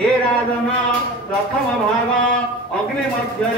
हे राजन प्रथम भाग अग्नि मध्य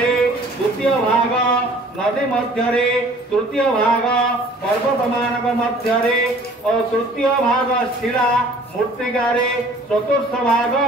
द्वितीय भाग नदी मध्य तृतीय भाग पर्वत मानक मध्य और तृतीय भाग शिला मूर्तिका चतुर्थ भाग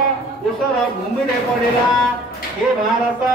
ऊषर भूमि रे पड़ा। हे भारत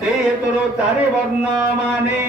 से हेतु चारि वर्ण माने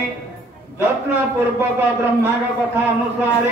यत्न पूर्वक ब्रह्मा कथा अनुसार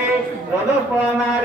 रजस्फला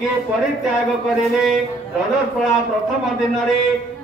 के परित्याग करेंगे। रजस्फला प्रथम दिन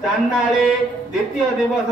चांडा द्वितीय दिवस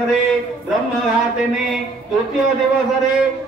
ब्रह्मघातिनी तृतीय दिवस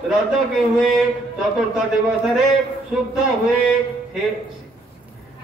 रज की हुए चतुर्थ दिवस शुद्ध हुए।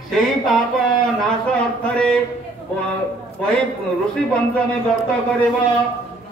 से पाप नाश अर्थे ऋषि पंचमी व्रत करिब।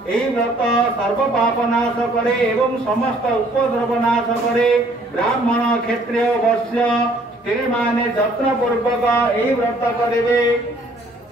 यही व्रत सर्व पाप नाश करे एवं समस्त उपद्रव नाश करे। ब्राह्मण क्षत्रिय वैश्य स्त्री माने यत्न पूर्वक यही व्रत करेंगे।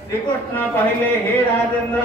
श्रीकृष्ण कहले हे राजेन्द्र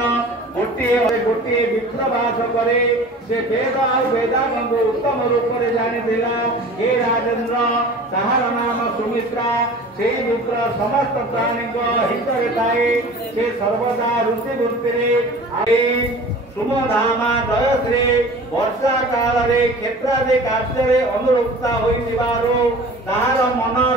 गोटे गोटे विप्रवास करे से वेद और वेदांग उत्तम रूप से जानी दिला। हे राजेन्द्र ताहार नाम सुमित्रा से विप्र समस्त प्राणी को हित थाए से सर्वदा ऋषि वृत्ति सुमधामा दयश्री वर्षा काल क्षेत्रादि कार्य अनुरूपता होइथिबारो ताहार मन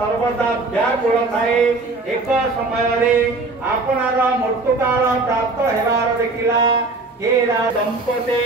सर्वदा व्याकुल थाए। एक समय आपनार मृत्युकाल प्राप्त हेबार देखिला। हे दंपति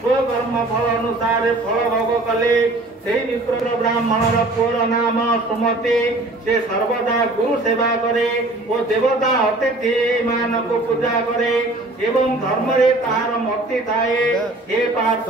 स्वकर्म फल अनुसार फल भोग कले। से विप्र ब्राह्मणर पुर नाम सुमति से सर्वदा गुरु सेवा करे और देवता अतिथि मान को पूजा करे एवं धर्म रे ताहार मति थाए। हे पार्थ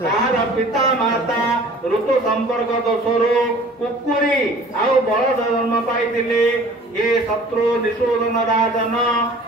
ताहार पिता माता ऋतु संपर्क दोषरो कुकुरी आउ बलद जन्म पाइथिले। हे शत्रु निशोधन राजन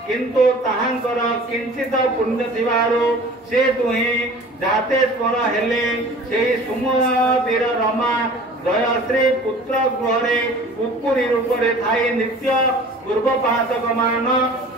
किंतु ताहांकर किंचित पुण्य थिबारो से तुहे जाते स्वर हेले। से सुमतिर रमा दयाश्री पुत्र गृहरे कुकुरी रूप से थाई नित्य पूर्व पातक मान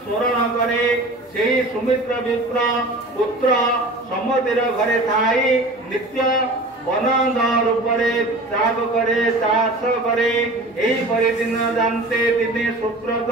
स्मरण करे। से सुमित्र विप्र पुत्र समतिर घरे थाई नित्य वनंद रूप से त्याग करे चाष करे। यही परि दिन जानते दिने सुब्रत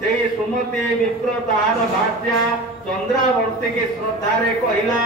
से सुमति विप्र ताहार भार्या चंद्रावर्ती की श्रद्धा रे कहला।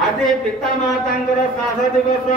आदि पिता मातांकर श्राद्ध दिवस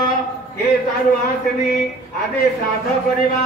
हे चारुहासिनी आदि श्राद्ध करिबा।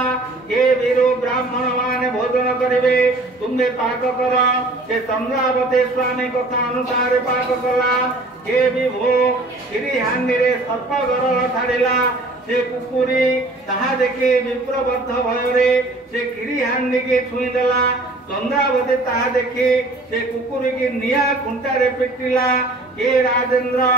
हे वीरो ब्राह्मण माने भोजन करिवे तुम्हें पाक कर। से चंद्रावती स्वामी कथा अनुसार पाक कला। हे विभो श्री हानि रे सर्प घर छाड़िला। से कुकुरी ताहा देखि विप्रबद्ध भୟରେ से गिरिहानि के छुई देला। चंद्रावती ताहा देखि से कुकुरी की निया खुंटा रे पिटिला। हे राजेन्द्र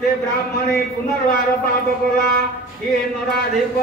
से ब्राह्मणी पुनर्वार पाप कला। हे नराधिप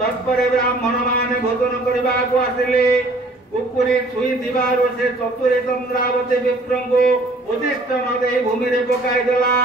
तत्परे ब्राह्मण माने भोजन करबा को आसिले। कुकुरी छुई दिवारो से चतुरे चंद्रावती विप्रंगो उदिष्ट न दे भूमि रे पकाई देला।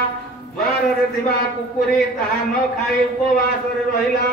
द्वार रे दिवा कुकुरी ताहा न खाई उपवास रे रहिला।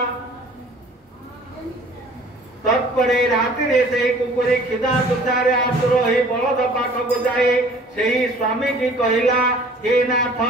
तत्परे राति रे से कुकुरी खिदा तुचारे आसुर ही बलद पाख को जाए। से स्वामी की कहला हे नाथ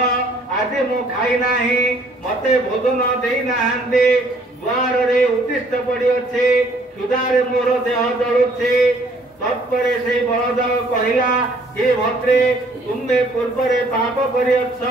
आज मु खाई नाही मते भोजन देई नाहांदे। द्वार रे उत्तिष्ठ पड़ी अच्छे क्षुधारे मोर देह जलुछे। तत्परे से बलद कहला हे भद्रे तुम्हे पूर्वरे पाप करियछ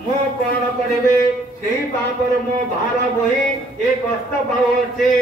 मो कौन करिवे। सेही पापर मो भार बोही ए कष्ट पाउछे।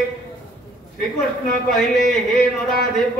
श्रीकृष्ण कहले हे नराधिप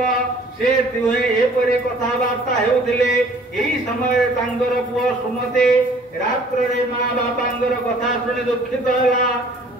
से दुहे एपरि कथबार्ता हेउथिले। एही समय तांगर पुओ सुमते रात्र रे मां बापांगर कथा सुनि दुखित होला।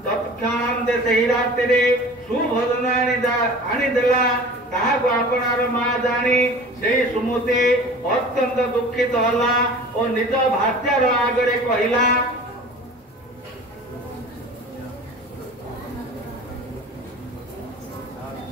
तत्क्षण से राति रे सुभोजन आनी देला। ताहाको आपनार मां जानी से सुमते अत्यंत दुखित होला और निज भात्यार आगरे कहला।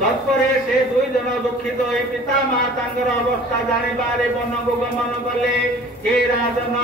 तत्परे से दुई जन दुखित हो पिता मातांगर अवस्था जानिबारे वन को गमन कले। हे राजन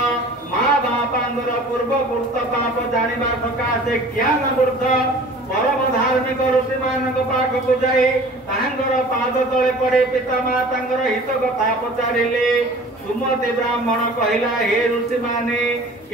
मां बापांगर पूर्वपूर्त पाप जानिबा सकाशे ज्ञान वृद्ध परम धार्मिक ऋषि मानक पाखक जाई तांगर पाद तले पड़े पिता मातांगर हित कथा पचारिले। सुमति ब्राह्मण कहला हे ऋषि माने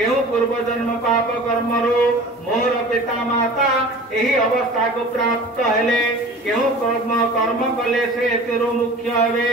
केहू पूर्व जन्म पाप कर्म रो मोर पिता माता यही अवस्था को प्राप्त हेले केहू कर्म कर्म कले से तेरो मुख्य हेबे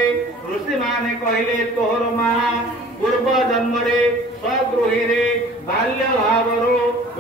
ऋषि माने कहले तोहर मां पूर्व जन्म रे स्वगृही रे बाल्य भाव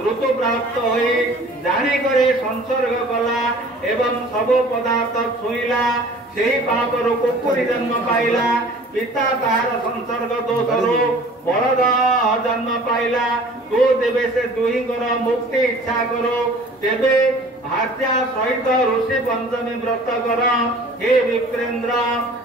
ऋतु प्राप्त होई जानी करे संसर्ग कला एवं सब पदार्थ छुईला सेही पाप रो कुकुरी जन्म पाइला पिता तार संसर्ग दोषरो बलद जन्म पाइला तो देवे से दुही कर मुक्ति इच्छा करो तेबे भार्या सहित ऋषि पंचमी व्रत कर हे विप्रेन्द्र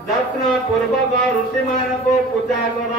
यत्न पूर्वक ऋषि मान को पूजा कर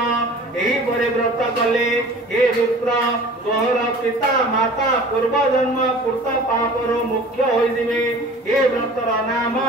यही परे व्रत कले हे विप्र तोहर पिता माता पूर्व जन्म कृत पापर मुख्य होइदिबे हे व्रतर नाम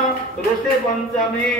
ऋषि पंचमी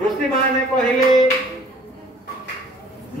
ऋषि माने कहले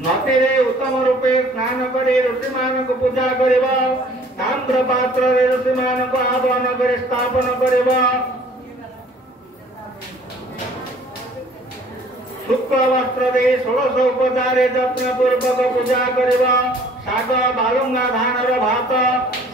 नदीरे उत्तम रूपे स्नान करे ऋषि मान को पूजा करिबा ताम्र पात्र रे ऋषि मान को आवाहन करे स्थापन करिबा शुक्ल वस्त्र दे 16 उपचारे यत्न पूर्वक पूजा करिबा शाग बालुंगा धानर भात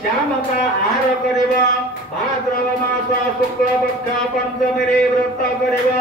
श्यामका आहार करिबा भाद्रव मास शुक्ल पक्ष पंचमी रे व्रत करिबा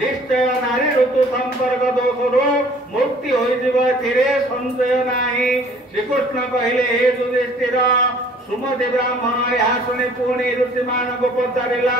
निश्चय नारी ऋतु संपर्क दोषरो मुक्ति होइजिब थिरे संशय नाही श्रीकृष्ण कहले हे युधिष्ठिर सुमति ब्राह्मण यह शुणी पुणी ऋषि मान को पचारिला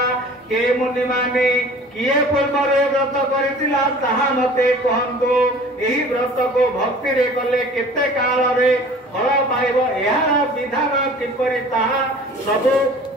के मुनि माने किए पूर्व व्रत करितिला ताहा मते कहंतो एही व्रत को भक्ति रे कले केते काल रे फल पाइबो एहा विधान किपरि ताहा सब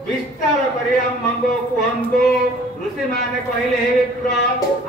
विस्तार करी आमको कहंतो ऋषि माने कहले हे विप्र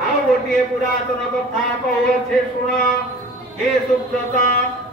आउ गोटिए पुरातन कथा कहूछे सुन हे सुव्रत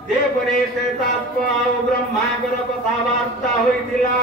देवरे श्वेतात्म आउ ब्रह्मागर कथावार्ता होइतिला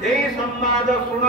सेही संवाद सुन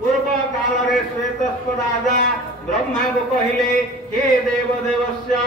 पूर्व काल रे श्वेतस्व राजा ब्रह्मा को कहले हे देव देवस्य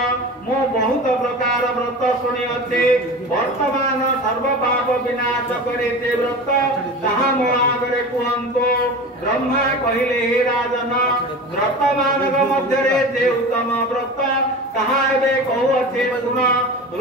मो बहुत प्रकार व्रत शुणी अच्छे वर्तमान सर्व पाप विनाश करे ते व्रत ताहा मो आगरे कहंतो ब्रह्मा कहले हे राजन व्रत मानक मध्य रे जे उत्तम व्रत ताहा एबे कहू अच्छे सुन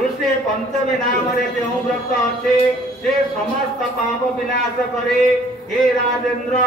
ऋषि पंचमी नाम रे जेउ व्रत अच्छे से समस्त पाप विनाश करे हे राजेंद्र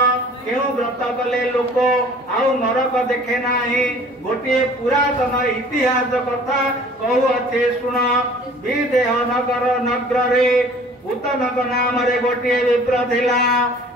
केउ व्रत कले लोक आउ नरक देखे नाही गोटे पुरातन इतिहास कथा कहू अच्छे सुन विदेह नगर नगर रे उतनक नाम रे गोटे विप्र थिला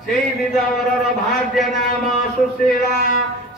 सेई निजवरर भार्य नाम सुशीला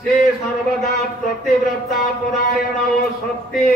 से सर्वदा प्रतिव्रता परायण ओ सत्य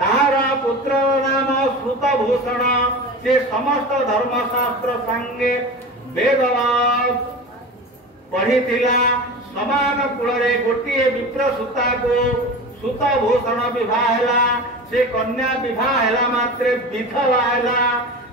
तार पुत्र नाम श्रुतभूषण से समस्त धर्मशास्त्र संगे वेदवाद पढ़िथिला समान कूल रे गोटे विप्र सुता को सुतभूषण विवाह हैला से कन्या विवाह हैला मात्रे विधवा हैला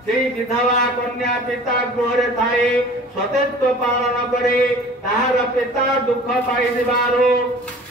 से विधवा कन्या पिता गृह थाए सतेत्व पालन करे तार पिता दुख पाई दिबारो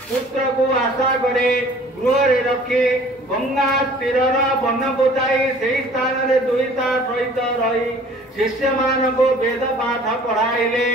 पुत्र को आशा करे गृह रे रखे गंगा तीरर वन को जाई से स्थान रे दुईता सहित रही शिष्य मान को वेद पाठ पढ़ाइले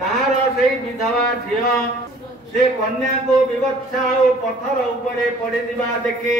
तार से विधवा झियो से कन्या को विवत्सा और पत्थर उपरे पड़ी दिबा देखे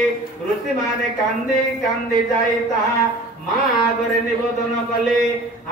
ऋषि माने कांदी कांदी जाई ताहा मां आगरे निवेदन कले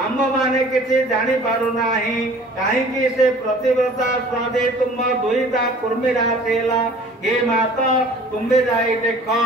आम माने किछि जानि पारु नाही काहेकि से प्रतिव्रता स्वादे तुम दुईता कुर्मी रासेला हे माता तुम्बे जाई देखो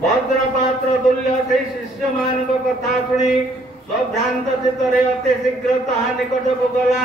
भद्रपात्र तुल्य से शिष्य मान को कथा सुनी स्वभ्रांत चित्तरे अति शीघ्र ताहा निकट को गला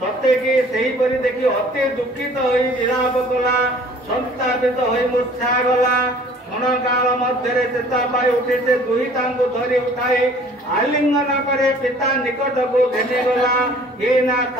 सत्य की सही परि देखि अति दुखित होई विलाप कला संतापित होई मूर्छा गला क्षण काल मध्य चेता पाई उठी से दुहिता को धरी उठाई आलिंगन करे पिता निकट को घेनी गला हे नाथ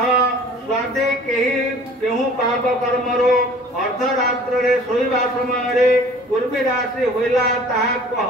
स्वादे केहू पाप कर्मरो अर्धरात्र रे सोईबा समय रे पूर्वी राशि होइला ताहा कह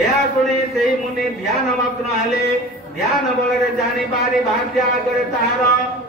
यह शुणी से मुनि ध्यान मग्न हेले ध्यान बल जानी पारी भाग्य आगे तार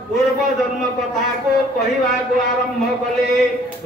पूर्व जन्म कथा को कहवा को आरंभ कले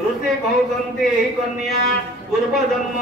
ऋषि कहते कन्या पूर्व जन्म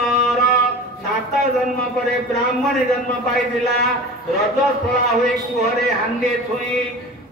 7 जन्म पर ब्राह्मणी जन्म पाई रजस्फला हुई कुहरे हांडे छुई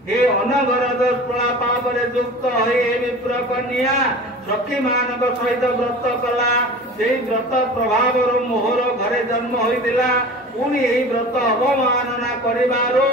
हे अनगर रजस्फला पापरे युक्त हुई विप्र कन्या सखी मानक सहित व्रत कला से व्रत प्रभाव मोहर घरे जन्म होइतिला पुणी यही व्रत अवमानना करिबारो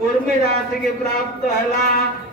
कुर्मी राशि की प्राप्त हैला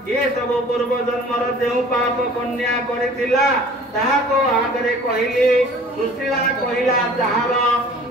ये सब पूर्व जन्मर जो पाप कन्या करितिला ताको आगरे कहिली सुशीला कहिला जहार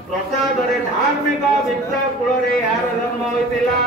प्रसाद रे धार्मिक विप्र कुल रे यार जन्म होइतिला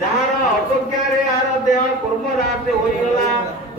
जहार अटोज्ञा रे यार देह कुर्म राशि होइगला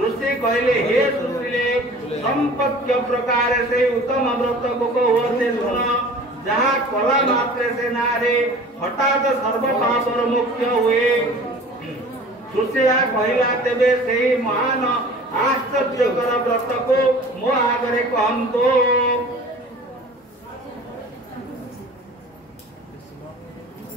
ऋषि कहले हे सुशीले संपत्य प्रकार से उत्तम व्रत को होते सुन जहाँ कला मात्र से नारे हठात सर्व पापर मुक्त हुए सुशीला कहला तेबे से महान आश्चर्यकर व्रत को मो आगरे कहंतो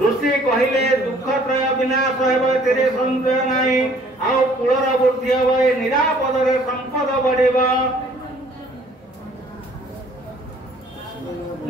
ऋषि कहले दुख त्रय विनाश हेबे तेरे संशय नाही आउ कुलर बुद्धि हेबे निरापद रे संपद बढ़िबा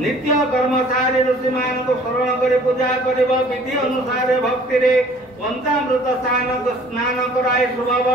नित्य कर्मचारी ऋषि मान को शरण करे पूजा करिब विधि अनुसार भक्ति रे पंचामृत स्नान कराए शुभव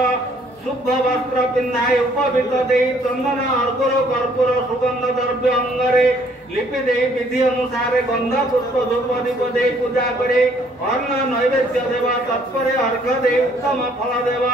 शुभ वस्त्र पिन्धाए उपवित दे चंदन अर्घुर कर्पूर सुगंध द्रव्य अंगरे लिपि दे विधि अनुसार गंध पुष्प धूप दीप दे पूजा करे अन्न नैवेद्य देव तत्परे अर्घ्य दे उत्तम फल देव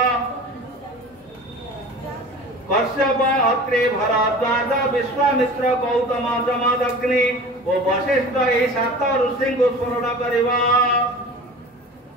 कश्यप अत्रे भरद्वाज विश्वामित्र गौतम जमदग्नि और वशिष्ठ यही 7 ऋषि को स्मरण करिबा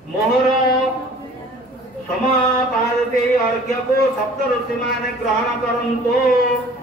मोहर समापादते अर्घ्य को 7 ऋषि माने ग्रहण करंतो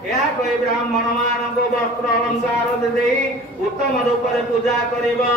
यह कई ब्राह्मण मान को वस्त्र अलंकार दे उत्तम रूप रे पूजा करिबा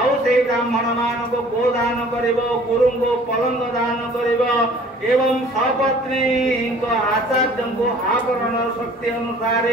आउ से ब्राह्मण मान को गोदान करिबा गुरु को पलंग दान करिबा एवं सपत्नी को आचार्य को आभरण शक्ति अनुसार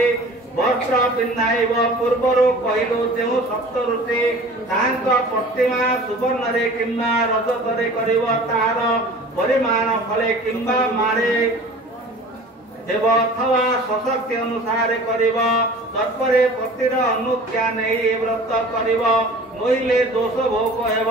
वस्त्र पिन्धाइब पूर्वर कहलु जो 7 ऋषि तांक प्रतिमा सुवर्ण रे किंबा रजत रे करिब तार परिमाण फले किंबा मारे देव अथवा सशक्ति अनुसार करिब तत्परे पतिर अनुज्ञा नहीं व्रत करिब नहिले दोष भोग हेब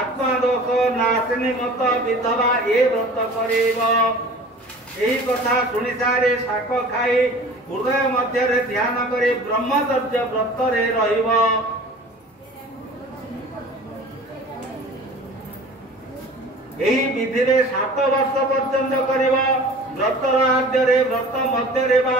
आत्मा दोष नाशिनी मत विधवा ए व्रत करिब यही कथा शुणी सारे शाक खाई हृदय मध्य ध्यान करे ब्रह्मचर्य व्रत रे रहिब यही विधि रे 7 वर्ष पर्यंत करिब व्रत आद्य रे व्रत मध्य रे बा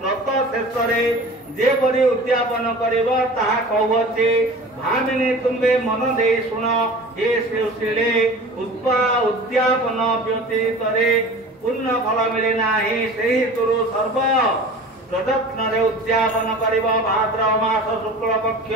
व्रत शेष रे जे परि उद्यापन करिब ताहा कहवते भामिनी तुम्बे मन दे सुन हे सुशीले उद्यापन व्यतीत रे पुण्य फल मिले नाही सेही तुरु सर्व प्रयत्न रे उद्यापन करिब भाद्रव मास शुक्ल पक्ष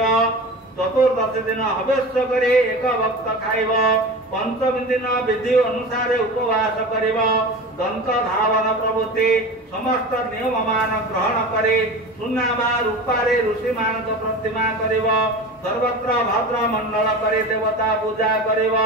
चतुर्दशी दिन हवेश्य करे एक भक्त खाइब पंचमी दिन विधि अनुसार उपवास करिब दंत धावन प्रभृति समस्त नियम मान ग्रहण करे सुना बा रूपारे ऋषि मान प्रतिमा करिब सर्वत्र भद्र मंडल करे देवता पूजा करिब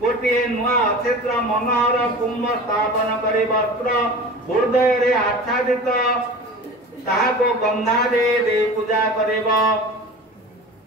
गोटे नुआ अक्षेत्र मनोहर कुंभ स्थापन करी वस्त्र हृदय रे आच्छादित ताहाको गंधा दे पूजा करिब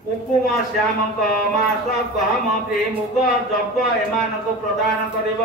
कुकुम श्यामक मास गहम मुग जब एमान को प्रदान करिब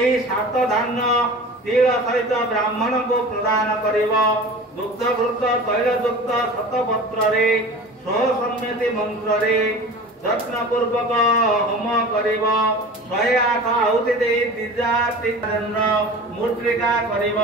एही 7 धान्य तिल सहित ब्राह्मण को प्रदान करिब दुग्धभृत तैलयुक्त शतपत्र रे सहसम्यति मंत्र रे यत्न पूर्वक होम करिब 108 आहुति दे दिजा तीर्थ मुद्रिका करिब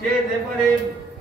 से जेपरि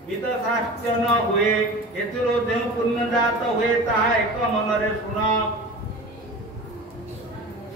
विदशास्त्र हुए एथिरो जो पुण्य जात हुए ताहा एक मन रे सुन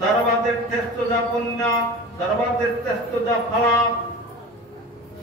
सर्वतीर्थस्तु ज पुण्य सर्वतीर्थस्तु ज फल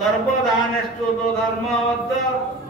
सर्वदानेस्तु जो धर्म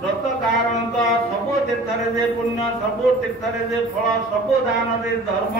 व्रत कारण सब तीर्थ रे जे पुण्य सब तीर्थ रे जे फल सब दान रे धर्म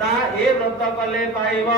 ता ए व्रत कले पाइब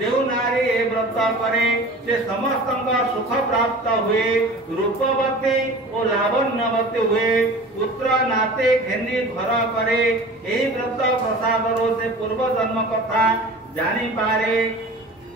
जो नारी ए व्रत करे से समस्त सुख प्राप्त हुए रूपवती और लावण्यवती हुए पुत्र नाते घेनी घर करे यही व्रत प्रसाद से पूर्व जन्म कथा जानी पारे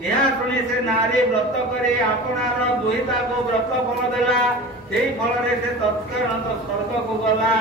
यह शुणी से नारी व्रत करे आपणार दुहिता को व्रत फल देला सेही फल रे से तत्काल स्वर्ग को गला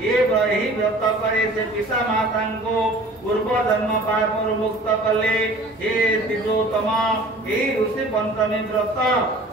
यही व्रत करे से पिता माता को पूर्व जन्म पापरु मुक्त कले हे द्विजोतम यही ऋषि पंचमी व्रत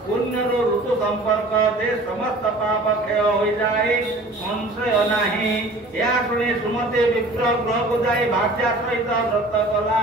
पुण्य ऋतु संपर्क से समस्त पाप क्षय हो जाए संशय नाही यह शुणी सुमते विप्र गृह को जाई भाग्य सहित व्रत कला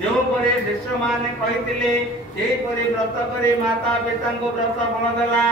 जो परे शिष्य माने कहितिले सेही परि व्रत करे माता पिता को व्रत फल देला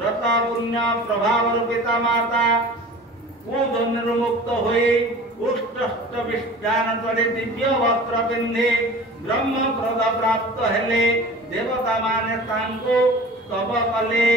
व्रत पुण्य प्रभाव पिता माता कुजन्म मुक्त होई उष्टष्ट विज्ञान तरे दिव्य वस्त्र पिंधे ब्रह्म प्रद प्राप्त हेले देवता माने तांको स्तव कले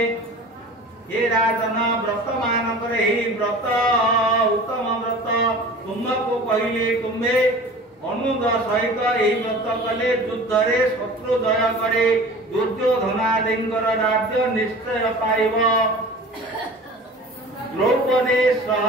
हे राजन व्रत मान करे ही व्रत उत्तम व्रत कुंभ को कहिले कुंभे अनुद सहित यही व्रत कले युद्ध रे शत्रु जय करे दुर्योधनादिंकर राज्य निश्चय पाइब द्रौपदी सह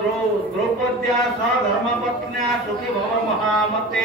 द्रौपद्या सह धर्मपत्न्या सुखी भव महामते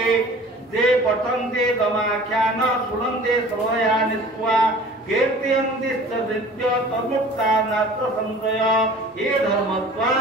जे पठन्ते दमाख्यान शुणन्ते श्रवया निस्वा कीर्तयन्ति सदित्य तन्मुक्ता नात्र संशय ये धर्मत्वा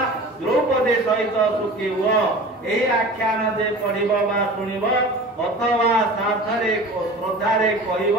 द्रौपदी सहित सुखी हुआ यही आख्यान जे पढ़िब बा शुणिब अथवा साधरे श्रद्धारे कहिब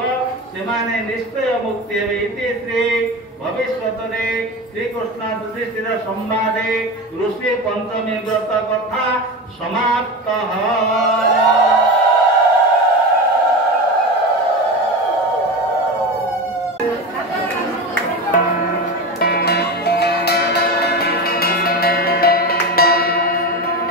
सेमाने निश्चय मुक्ति हेबे इति श्री भविष्यतरे श्री कृष्ण युधिष्ठिर संवादे ऋषि पंचमी व्रत कथा समाप्तः।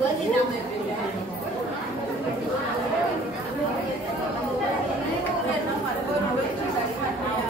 Good enough.